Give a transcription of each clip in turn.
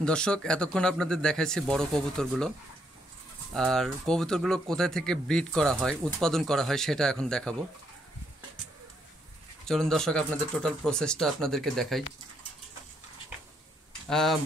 দর্শক এতক্ষণ আপনাদের দেখাচ্ছি বড় কবুতরগুলো, আর কবুতরগুলো কোথায় থেকে ব্রিড করা হয়, উৎপাদন করা হয় সেটা এখন দেখাবো। চলুন দর্শক আপনাদের টোটাল প্রসেসটা আপনাদেরকে দেখাই।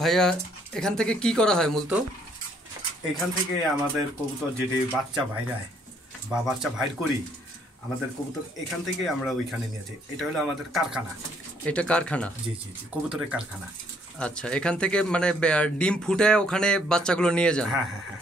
ভাইয়া এখান থেকে কি করা হয় মূলত? এখান থেকে আমাদের কবুতর যেটি বাচ্চা ভাইরায় বা বাচ্চা ভাইর করি, আমাদের কবুতর এখান থেকে আমরা ওইখানে নিয়ে যাই। এটা হলো আমাদের কারখানা। এটা কারখানা? জি জি জি, কবুতরের কারখানা। আচ্ছা, এখান থেকে মানে ডিম ফুটায় ওখানে বাচ্চাগুলো নিয়ে যান? হ্যাঁ হ্যাঁ হ্যাঁ।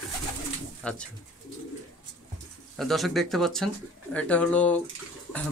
আচ্ছা দর্শক দেখতে পাচ্ছেন, এটা হলো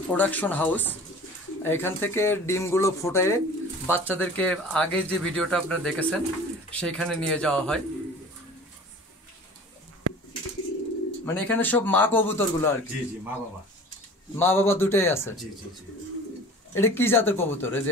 প্রোডাকশন হাউস। এখান থেকে ডিমগুলো ফুটায় বাচ্চাদেরকে আগে যে ভিডিওটা আপনারা দেখেছেন সেইখানে নিয়ে যাওয়া হয়। মানে এখানে সব মা কবুতরগুলো আর কি? জি জি, মা বাবা। মা বাবা দুটোই আছে? জি জি জি। এটা কি জাতের কবুতর? এই যে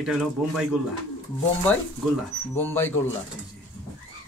এটা হলো বোম্বাই গোল্লা। বোম্বাই গোল্লা? বোম্বাই গোল্লা। জি জি।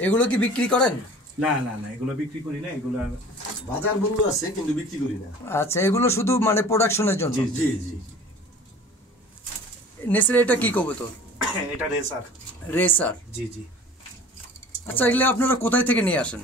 এগুলো কি বিক্রি করেন? না না না, এগুলো বিক্রি করি না, এগুলো বাজার মূল্য আছে কিন্তু বিক্রি করি না। আচ্ছা, এগুলো শুধু মানে প্রোডাকশনের জন্য? জি জি জি। নেসলে এটা কি কবুতর? এটা রেসার। রেসার? জি জি। আচ্ছা, এগুলো আপনারা কোথায় থেকে নিয়ে আসেন?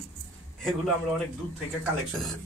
এগুলো আমরা অনেক দূর থেকে কালেকশন করি।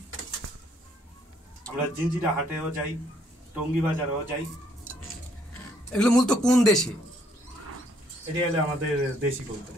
আমরা জিঞ্জিরা হাটেও যাই, টঙ্গী বাজারেও যাই। এগুলো মূলত কোন দেশি? এটা হলো আমাদের দেশি কবুতর।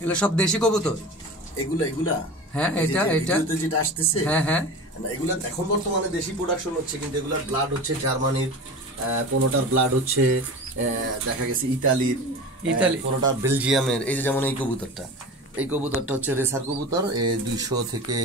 এগুলো সব দেশি কবুতর? এগুলা হ্যাঁ, এটা যেটা আসতেছে, হ্যাঁ হ্যাঁ, এগুলা এখন বর্তমানে দেশি প্রোডাকশন হচ্ছে, কিন্তু এগুলার ব্লাড হচ্ছে জার্মানির, কোনোটার ব্লাড হচ্ছে দেখা গেছে ইতালির, কোনোটার বেলজিয়ামের। এই যে যেমন এই কবুতরটা হচ্ছে রেসার কবুতর। 200 থেকে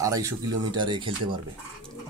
250 কিলোমিটারে খেলতে পারবে।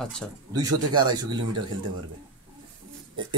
আচ্ছা, 200 থেকে 250 কিলোমিটার খেলতে পারবে।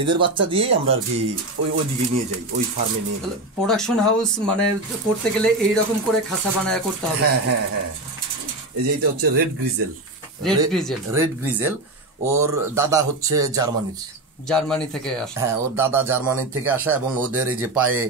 এদের বাচ্চা দিয়ে আমরা আর কি ওইদিকে নিয়ে যাই, ওই ফার্মে নিয়ে যাই। প্রোডাকশন হাউস মানে করতে গেলে এইরকম করে খাঁচা বানায় করতে হবে? হ্যাঁ হ্যাঁ হ্যাঁ। এই যে এটা হচ্ছে রেড গ্রিজেল। ওর দাদা হচ্ছে জার্মানি থেকে আসা। হ্যাঁ, ওর দাদা জার্মানি থেকে আসা, এবং ওদের এই যে পায়ে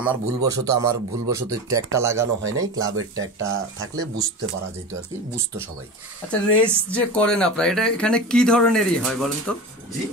আমার ভুলবশত ট্যাগটা লাগানো হয় নাই। ক্লাবের ট্যাগটা থাকলে বুঝতে পারা যেত আর কি, বুঝতো সবাই। আচ্ছা, রেস যে করেন আপনারা, এটা এখানে কি ধরনেরই হয় বলেন তো? জি,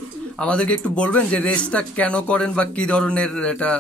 আমাদেরকে একটু বলবেন যে রেসটা কেন করেন বা কি ধরনের এটা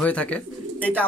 হয়ে থাকে? এটা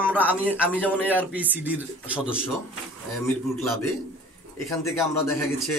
আমি যেমন ARPCDর সদস্য, মিরপুর ক্লাবে। এখান থেকে আমরা দেখা গেছে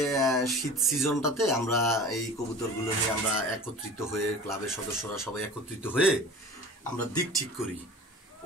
শীত সিজনটাতে আমরা এই কবুতরগুলো নিয়ে আমরা একত্রিত হয়ে, ক্লাবের সদস্যরা সবাই একত্রিত হয়ে আমরা দিক ঠিক করি।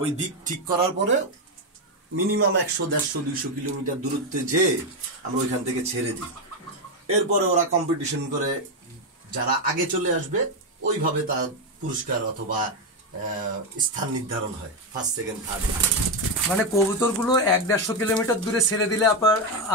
ওই দিক ঠিক করার পরে মিনিমাম 100, 150, 200 কিলোমিটার দূরত্বে যেয়ে আমরা ওইখান থেকে ছেড়ে দিই। এরপরে ওরা কম্পিটিশন করে, যারা আগে চলে আসবে ওইভাবে তার পুরস্কার অথবা স্থান নির্ধারণ হয়, ফার্স্ট, সেকেন্ড, থার্ড। মানে কবুতরগুলো 100-150 কিলোমিটার দূরে ছেড়ে দিলে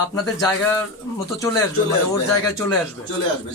আপনাদের জায়গার মতো চলে আসবে, মানে ওর জায়গায় চলে আসবে।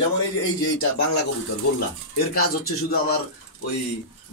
যেমন এই যে এইটা বাংলা কবুতর গোল্লা, এর কাজ হচ্ছে শুধু আমার ওই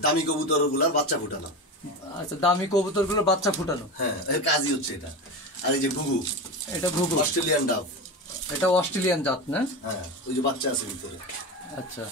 দামি কবুতরগুলোর বাচ্চা ফোটানো। আচ্ছা, দামি কবুতরগুলোর বাচ্চা ফোটানো? হ্যাঁ, এর কাজই হচ্ছে এটা। আর এই যে ঘুঘু, এটা ঘুঘু অস্ট্রেলিয়ান ডাব। এটা অস্ট্রেলিয়ান জাত না? হ্যাঁ, ওই যে বাচ্চা আছে ভিতরে। আচ্ছা,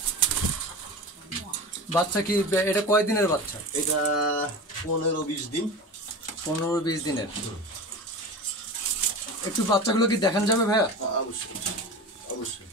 বাচ্চা কি এটা কয় দিনের বাচ্চা? এটা 15-20 দিন। 15-20 দিনের। একটু বাচ্চাগুলো কি দেখান যাবে ভাইয়া? অবশ্যই অবশ্যই।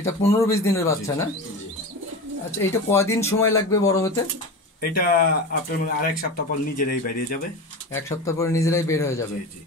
এটা 15-20 দিনের বাচ্চা না? আচ্ছা, এইটা কয়দিন সময় লাগবে বড় হতে? এটা আপনার মানে আরেক সপ্তাহ পর নিজেরাই বেরিয়ে যাবে। 1 সপ্তাহ পরে নিজেরাই বের হয়ে যাবে? জি।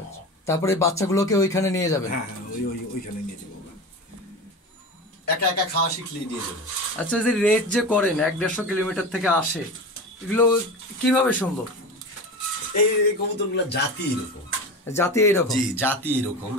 আচ্ছা, তারপরে বাচ্চাগুলোকে ওইখানে নিয়ে যাবেন? হ্যাঁ হ্যাঁ, ওইখানে নিয়ে যাবো। একা একা খাওয়া শিখলেই নিয়ে যাবে। আচ্ছা, যে রেট যে করেন 150 কিলোমিটার থেকে আসে, এগুলো কিভাবে সম্ভব? এই কবুতরগুলো জাতি এরকম। জাতি এইরকম? জি, জাতি এরকম।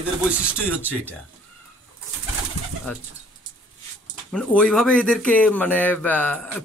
এদের বৈশিষ্ট্যই হচ্ছে এটা। আচ্ছা, মানে ওইভাবে এদেরকে মানে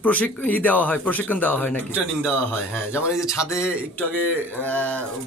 প্রশিক্ষণ দেওয়া হয় নাকি? ট্রেনিং দেওয়া হয়, হ্যাঁ। যেমন এই যে ছাদে একটু আগে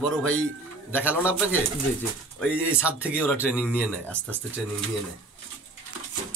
বড় ভাই দেখালো না আপনাকে? জি জি। ওই ছাদ থেকে ওরা ট্রেনিং নিয়ে নেয়, আস্তে আস্তে ট্রেনিং নিয়ে নেয়।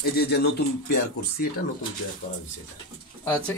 এই যে নতুন পেয়ার করছি, এটা নতুন পেয়ার করা হয়েছে এটা। আচ্ছা,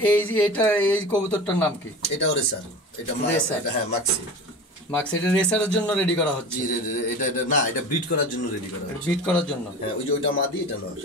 এই কবুতরটার নাম কি? এটা রেসার। এটা হ্যাঁ, মাক্সি। এটা রেসারের জন্য রেডি করা হচ্ছে? এটা না, এটা ব্রিড করার জন্য রেডি করা হচ্ছে। ব্রিড করার জন্য? হ্যাঁ, ওই যে ওইটা মাদি, এটা নর।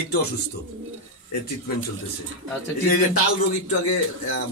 একটু অসুস্থ, এর ট্রিটমেন্ট চলতেছে। আচ্ছা, টাল রোগ একটু আগে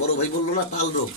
বড় ভাই বললো না, টাল রোগ।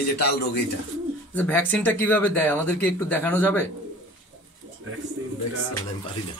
এই যে টাল রোগ, এইটা ভ্যাকসিনটা কিভাবে দেয় আমাদেরকে একটু দেখানো যাবে? আমি পারি না,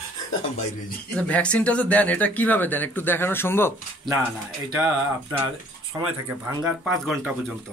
আমি বাইরে যাই। ভ্যাকসিনটা যে দেন এটা কিভাবে দেন একটু দেখানো সম্ভব? না না, এটা আপনার সময় থাকে ভাঙ্গার 5 ঘন্টা পর্যন্ত,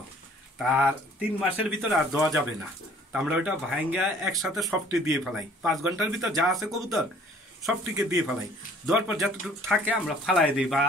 তার 3 মাসের ভিতরে আর দেওয়া যাবে না। তা আমরা ওইটা ভাঙ্গা একসাথে সবটি দিয়ে ফেলাই, 5 ঘন্টার ভিতর যা আছে কবুতর সবটিকে দিয়ে ফেলাই। দেওয়ার পর যতটুকু থাকে আমরা ফালাই দিই বা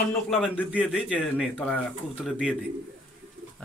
অন্য প্লাবেনদের দিয়ে দিই, যে নে তোরা কবুতরে দিয়ে দিই।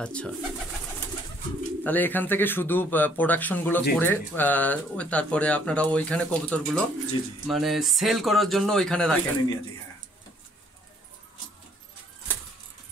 আচ্ছা, তাহলে এখান থেকে শুধু প্রোডাকশন গুলো জি, করে জি। তারপরে আপনারা ওইখানে কবুতর গুলো জি জি, মানে সেল করার জন্য ওইখানে রাখেন। এখানে নিয়ে যাই। হ্যাঁ,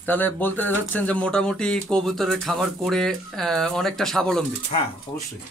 তাহলে বলতে চাচ্ছেন যে মোটামুটি কবুতরের খামার করে অনেকটা স্বাবলম্বী। হ্যাঁ অবশ্যই।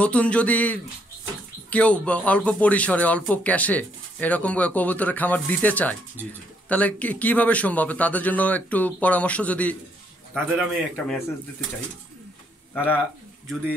নতুন যদি কেউ অল্প পরিসরে অল্প ক্যাশে এরকম কবুতরের খামার দিতে চায়, জি জি, তাহলে কিভাবে সম্ভব? তাদের জন্য একটু পরামর্শ যদি। তাদের আমি একটা মেসেজ দিতে চাই, তারা যদি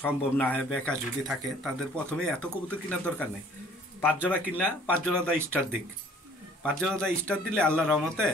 সম্ভব না হয়, বেকার যদি থাকে, তাদের প্রথমে এত কবুতর কেনার দরকার নেই। 5 জোড়া কিনলা, 5 জোড়া দা স্টার দিক। 5 জোড়া দা স্টার দিলে আল্লাহর রহমতে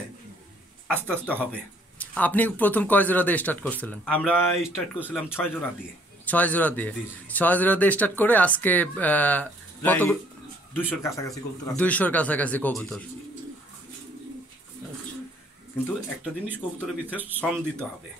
আস্তে আস্তে হবে। আপনি প্রথম কয় জোড়া দিয়ে স্টার্ট করছিলেন? আমরা স্টার্ট করছিলাম 6 জোড়া দিয়ে। 6 জোড়া দিয়ে। জি, জি। 6 জোড়া দিয়ে স্টার্ট করে আজকে কত? 200-র কাছাকাছি কবুতর আছে। 200-র কাছাকাছি কবুতর। কিন্তু একটা জিনিস, কবুতরের ভিতরে শ্রম দিতে হবে।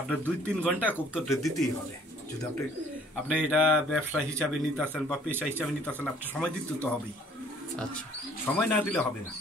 আপনার 2-3 ঘন্টা কবুতরটা দিতেই হবে। যদি আপনি এটা ব্যবসা হিসাবে নিতেছেন বা পেশা হিসাবে নিতেছেন, আপনি সময় দিতে তো হবেই। আচ্ছা, সময় না দিলে হবে না।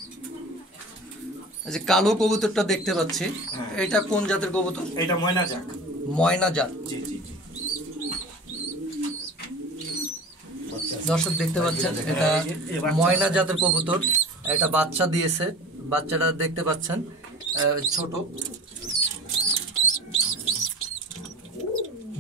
যে কালো কবুতরটা দেখতে পাচ্ছি, হ্যাঁ। এটা কোন জাতের কবুতর? এটা ময়না যাক। ময়না জাত। জি জি জি। দর্শক দেখতে পাচ্ছেন এটা ময়না জাতের কবুতর। এটা বাচ্চা দিয়েছে, বাচ্চাটা দেখতে পাচ্ছেন ছোট।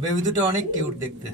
বেবি দুটো অনেক কিউট দেখতে।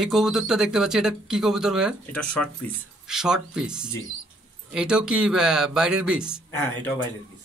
এই কবুতরটা দেখতে পাচ্ছি, এটা কি কবুতর ভাইয়া? এটা শর্ট পিস। Short piece. জি। এটাও কি বাইরের বীজ? হ্যাঁ, এটাও বাইরের পিস।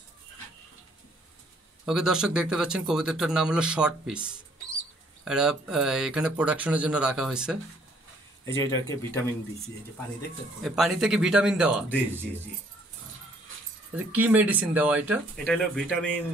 ওকে দর্শক দেখতে পাচ্ছেন কবুতরটার নাম হলো শর্ট পিস। এটা এখানে প্রোডাকশনের জন্য রাখা হয়েছে। এই যে এটাকে ভিটামিন দিয়েছি, এই যে পানি দেখতে। এই পানিতে কি ভিটামিন দেওয়া? জি জি জি। এটা কি মেডিসিন দেওয়া এটা? এটা হলো ভিটামিন,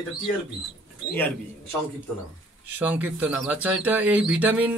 এটা টিআরপি, টিআরবি সংক্ষিপ্ত নাম। সংক্ষিপ্ত নাম। আচ্ছা, এটা এই ভিটামিন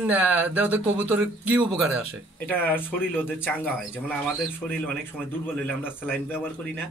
দেওয়াতে কবুতরের কি উপকারে আসে? এটা শরীর ওদের চাঙ্গা হয়। যেমন আমাদের শরীর অনেক সময় দুর্বল হলে আমরা স্যালাইন ব্যবহার করি না,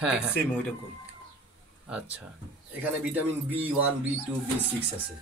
হ্যাঁ ঠিক হ্যাঁ। সেম ওইরকম। আচ্ছা, এখানে ভিটামিন B1, B2, B6 আছে।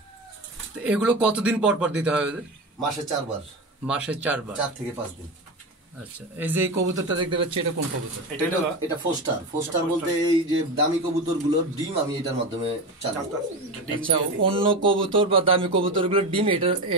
তো এগুলো কতদিন পর পর দিতে হয় ওদের? মাসে 4 বার, মাসে 4 বার। 4 থেকে 5 দিন। আচ্ছা, এই যে এই কবুতরটা দেখতে পাচ্ছি, এটা কোন কবুতর? এটা হলো এটা ফোস্টার। ফোস্টার বলতে এই যে দামি কবুতরগুলোর ডিম আমি এটার মাধ্যমে চালি। আচ্ছা, অন্য কবুতর বা দামি কবুতরগুলোর ডিম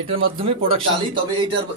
এটার মাধ্যমে প্রোডাকশন চালি, তবে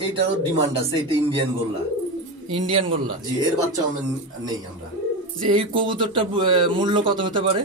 এইটারও ডিমান্ড আছে। এটা ইন্ডিয়ান গোল্লা। ইন্ডিয়ান গোল্লা। জি, এর বাচ্চা আমরা নেই আমরা। যে এই কবুতরটার মূল্য কত হতে পারে?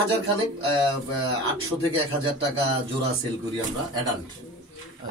1000 খানেক, 800 থেকে 1000 টাকা জোড়া সেল করি আমরা অ্যাডাল্ট।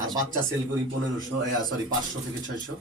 আর বাচ্চা সেল করি 500 থেকে 600।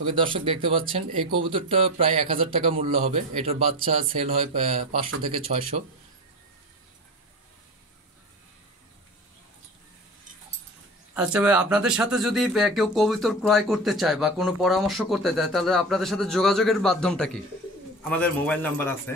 ওকে দর্শক দেখতে পাচ্ছেন এই কবুতরটা প্রায় 1000 টাকা মূল্য হবে। এটার বাচ্চা সেল হয় 500 থেকে 600। আচ্ছা ভাই, আপনাদের সাথে যদি কেউ কবুতর ক্রয় করতে চায় বা কোনো পরামর্শ করতে চায়, তাহলে আপনাদের সাথে যোগাযোগের মাধ্যমটা কি? আমাদের মোবাইল নাম্বার আছে।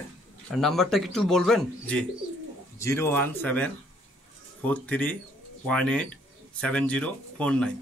আর নাম্বারটা কি একটু বলবেন? জি, 01743187049।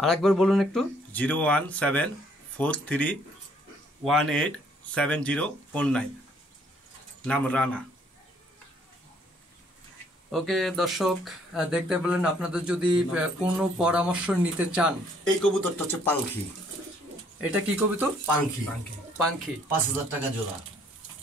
আর একবার বলুন একটু। 01743187049। নাম রানা। ওকে দর্শক দেখতে পেলেন, আপনাদের যদি কোনো পরামর্শ নিতে চান। এই কবুতরটা হচ্ছে পাঙ্খি। এটা কি কবুতর? পাঙ্খি। পাঙ্খি। 5000 টাকা জোড়া।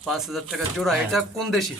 5000 টাকা জোড়া। এটা কোন দেশি?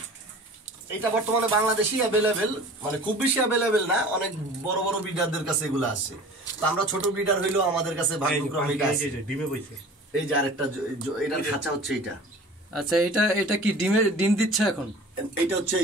এটা বর্তমানে বাংলাদেশি অ্যাভেলেবেল, মানে খুব বেশি অ্যাভেলেবেল না, অনেক বড় বড় ব্রিডারদের কাছে এগুলো আছে। তো আমরা ছোট ব্রিডার হইলেও আমাদের কাছে ভাগ্যক্রমে এটা আছে। ডিমে বইছে। এই যে আরেকটা, এটার খাঁচা হচ্ছে এটা। আচ্ছা, এটা কি ডিম দিচ্ছে এখন? এটা হচ্ছে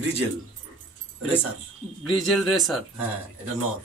গ্রিজেল রেসার। Grizzle racer. হ্যাঁ, এটা নর।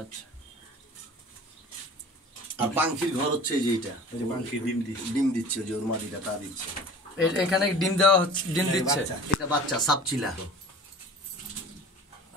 আচ্ছা, আর পাঙ্খির ঘর হচ্ছে এই যে এটা। পাখি ডিম দিচ্ছে, যে ওর মাদিটা তা দিচ্ছে। এখানে ডিম দেওয়া হচ্ছে, ডিম দিচ্ছে। এটা বাচ্চা সাপচিলা।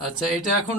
আচ্ছা, এটা এখন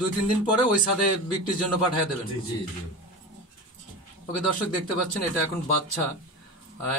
2-3 দিন পরে ওই ছাদে বিক্রির জন্য পাঠিয়ে দেবেন। জি জি। ওকে দর্শক দেখতে পাচ্ছেন, এটা এখন বাচ্চা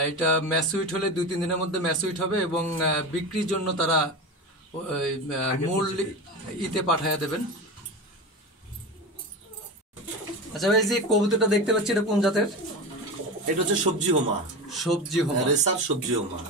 এটা ম্যাচুইট হলে 2-3 দিনের মধ্যে ম্যাচুইট হবে এবং বিক্রির জন্য তারা মূল ইতে পাঠায়া দেবেন। আচ্ছা ভাই, যে কবুতরটা দেখতে পাচ্ছি এটা কোন জাতের? এটা হচ্ছে সবজি হোমা, সবজি হোমা, রেসার সবজি হোমা।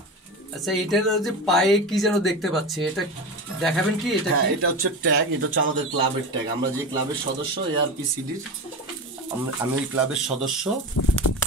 আচ্ছা, এটার যে পায়ে কি যেন দেখতে পাচ্ছি, এটা দেখাবেন কি? এটা হ্যাঁ, এটা হচ্ছে ট্যাগ, এটা হচ্ছে আমাদের ক্লাবের ট্যাগ। আমরা যে ক্লাবের সদস্য ARPCDর, আমি ওই ক্লাবের সদস্য,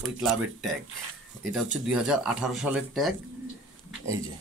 ওই ক্লাবের ট্যাগ। এটা হচ্ছে 2018 সালের ট্যাগ। এই যে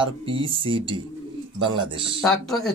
ARPCD বাংলাদেশ।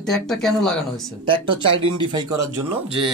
ট্যাগটা কেন লাগানো হয়েছে? ট্যাগটা হচ্ছে আইডেন্টিফাই করার জন্য যে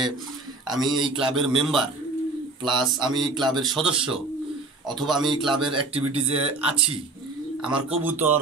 আমি এই ক্লাবের মেম্বার, প্লাস আমি এই ক্লাবের সদস্য, অথবা আমি এই ক্লাবের অ্যাক্টিভিটিজে আছি। আমার কবুতর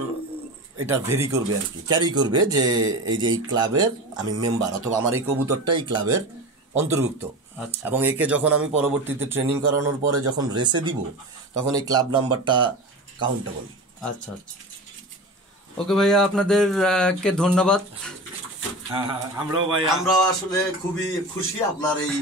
এটা ভেরি করবে আর কি, ক্যারি করবে যে এই ক্লাবের আমি মেম্বার, অথবা আমার এই কবুতরটা এই ক্লাবের অন্তর্ভুক্ত। আচ্ছা। এবং একে যখন আমি পরবর্তীতে ট্রেনিং করানোর পরে যখন রেসে দিব, তখন এই ক্লাব নাম্বারটা কাউন্টেবল। আচ্ছা আচ্ছা, ওকে ভাইয়া, আপনাদের কে ধন্যবাদ। আমরাও ভাই, আমরাও আসলে খুবই খুশি আপনার এই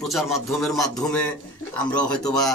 প্রচার মাধ্যমে আমরা হয়তোবা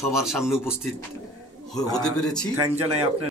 সবার সামনে উপস্থিত হতে পেরেছি। থ্যাংক জানাই আপনার।